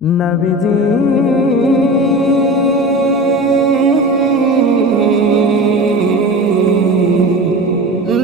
নবীজি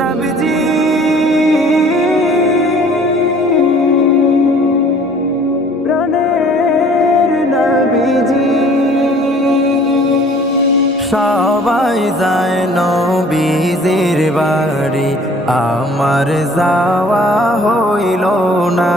নবীজি প্রাণের নবীজি সবাই যায় নবীজির বাড়ি আমার যাওয়া হইল না।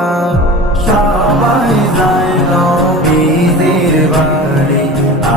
সবাই যায় নবীজির বাড়ি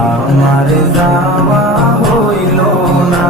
আমার যাওয়া হইল না।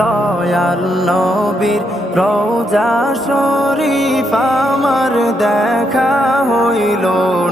দয়াল নবীর রওজা শরীফ আমার দেখা হইল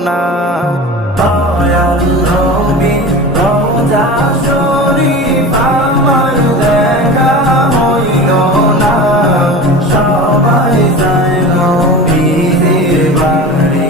না। দয়াল নবীর রওজা শরীফ আমার দেখা হইল না। সবাই যায় নবীজির বাড়ি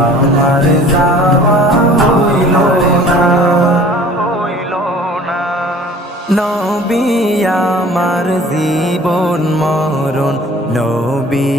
আমার যাওয়া হইল না। নবী আমার জীবন মরণ, নবী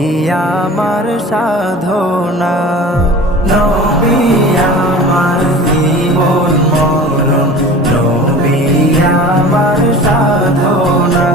আমার সাধনা। নবী আমার জীবন মরণ, নবী আমার সাধনা।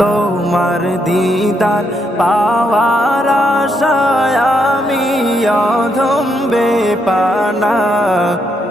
তোমার দিদার পাওয়ার আশায় আমি অধম বেপানা।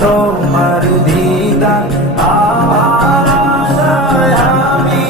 তোমার দিদার পাওয়ার আশায় আমি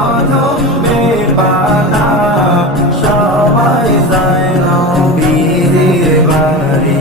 অধম বেপানা। সবাই যায় নবীজির বাড়ি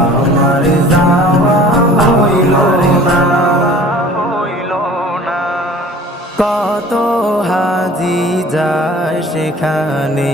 আমার যাওয়া হইল না। কত হাজি যায় সেখানে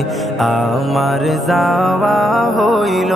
আমার যাওয়া হইল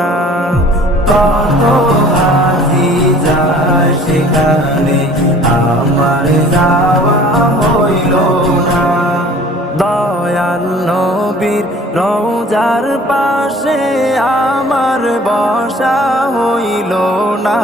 না। কত হাজি যায় সেখানে আমার যাওয়া হইল না। দয়াল নবীর রওজার পাশে আমার বসা হইল না।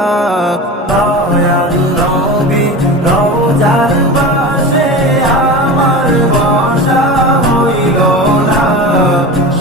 দয়াল নবীর রওজার পাশে আমার বসা হইল না।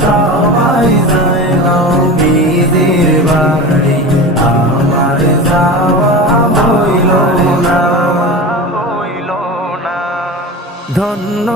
সবাই যায় নবীজির বাড়ি আমার যাওয়া হইল না। ধন্য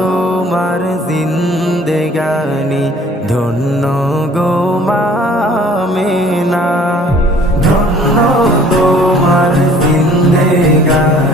তোমার জিন্দেগানি, ধন্য গো মা আমেনা। ধন্য তোমার জিন্দেগানি,